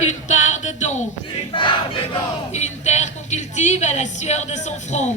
Une part de don. Une terre qu'on cultive à la sueur de son front.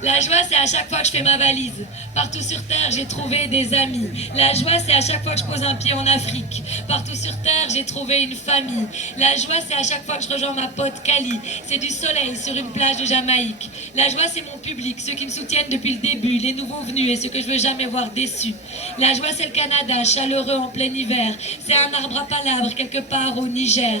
La joie, c'est à chaque fois que je fais ma valise. Partout sur terre, j'ai trouvé des amis. La joie, c'est à chaque fois que je pose un pied en Afrique. Partout sur terre, j'ai trouvé une famille. La joie, c'est à chaque fois que je rejoins ma pote Cali. C'est du soleil sur une plage de Jamaïque. La joie, c'est mon public, ceux qui me soutiennent depuis le début, les nouveaux venus et ceux que je veux jamais voir déçus. La joie, c'est le Canada, chaleureux en plein hiver. C'est un arbre à palabres quelque part au Niger.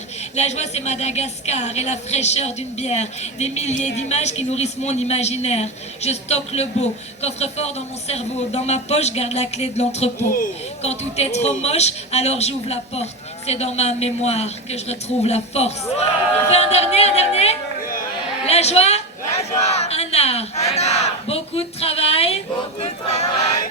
La joie, c'est Madagascar et la fraîcheur d'une bière. Des milliers d'images qui nourrissent mon imaginaire. Je stocke le beau, coffre-fort dans mon cerveau. Dans ma poche, je garde la clé de l'entrepôt. Quand tout est trop moche, alors j'ouvre la porte. C'est dans ma mémoire que je retrouve la force. On fait un dernier. La joie, un art. Beaucoup de travail.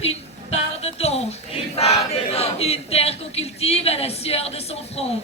Une part de don. Une terre qu'on cultive à la sueur de son front.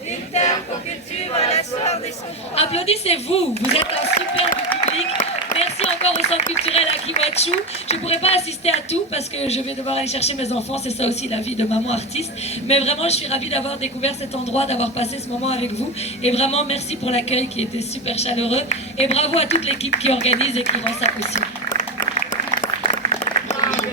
Applaudissez-vous, vous êtes un super public. Merci encore au Centre culturel à Kiwachu. Je ne pourrais pas assister à tout parce que je vais devoir aller chercher mes enfants. C'est ça aussi la vie de maman artiste. Mais vraiment, je suis ravie d'avoir découvert cet endroit, d'avoir passé ce moment avec vous. Et vraiment, merci pour l'accueil qui était super chaleureux. Et bravo à toute l'équipe qui organise et qui rend ça possible.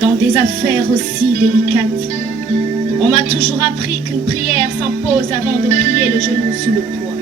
Dans des affaires aussi délicates, on m'a toujours appris qu'une prière s'impose avant de plier le genou sous le poids.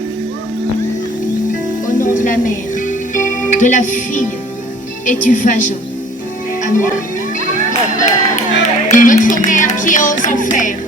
Au nom de la mère, de la fille et du vagin. Amen. Notre mère qui est aux enfers,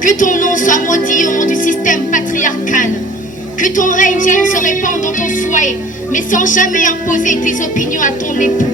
que ton nom soit maudit au nom du système patriarcal, que ton règne vienne se répandre dans ton foyer, mais sans jamais imposer tes opinions à ton époux.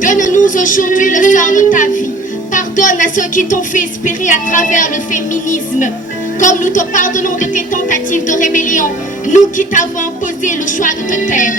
Donne-nous aujourd'hui le sort de ta vie. Pardonne à ceux qui t'ont fait espérer à travers le féminisme. Comme nous te pardonnons de tes tentatives de rébellion, nous qui t'avons imposé le choix de te taire.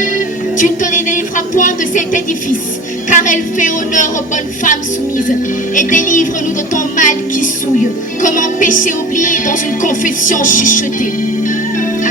Tu ne te délivreras point de cet édifice, car elle fait honneur aux bonnes femmes soumises. Et délivre-nous de ton mal qui souille, comme un péché oublié dans une confession chuchotée.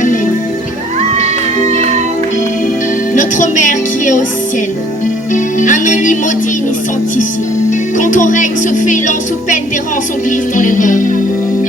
Amen. Notre mère qui est au ciel, un nom ni maudit ni sanctifié. Quand ton règne se fait lent sous peine d'errance, on glisse dans l'erreur.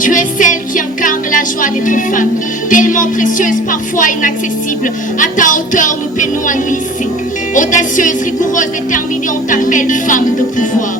Tu es celle qui incarne la joie d'être femme, tellement précieuse, parfois inaccessible. À ta hauteur, nous peinons à nous hisser. Audacieuse, rigoureuse, déterminée, on t'appelle femme de pouvoir.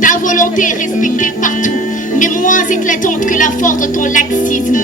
Ta volonté est respectée partout, mais moins éclatante que la force de ton laxisme.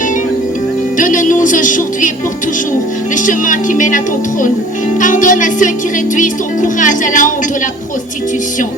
Donne-nous aujourd'hui et pour toujours le chemin qui mène à ton trône. Pardonne à ceux qui réduisent ton courage à la honte de la prostitution.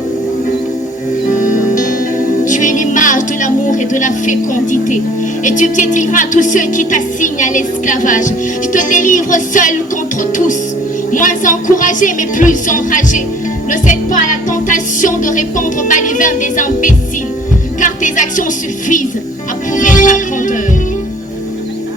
Tu es l'image de l'amour et de la fécondité. Et tu piétineras tous ceux qui t'assignent à l'esclavage. Tu te délivres seul contre tous. Moins encouragé mais plus enragé. Ne cède pas à la tentation de répandre balivernes des imbéciles, car tes actions suffisent à prouver ta grandeur.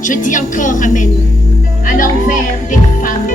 Je dis encore Amen à l'envers des femmes.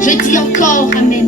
Je dis encore Amen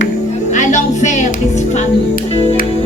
à l'envers des femmes.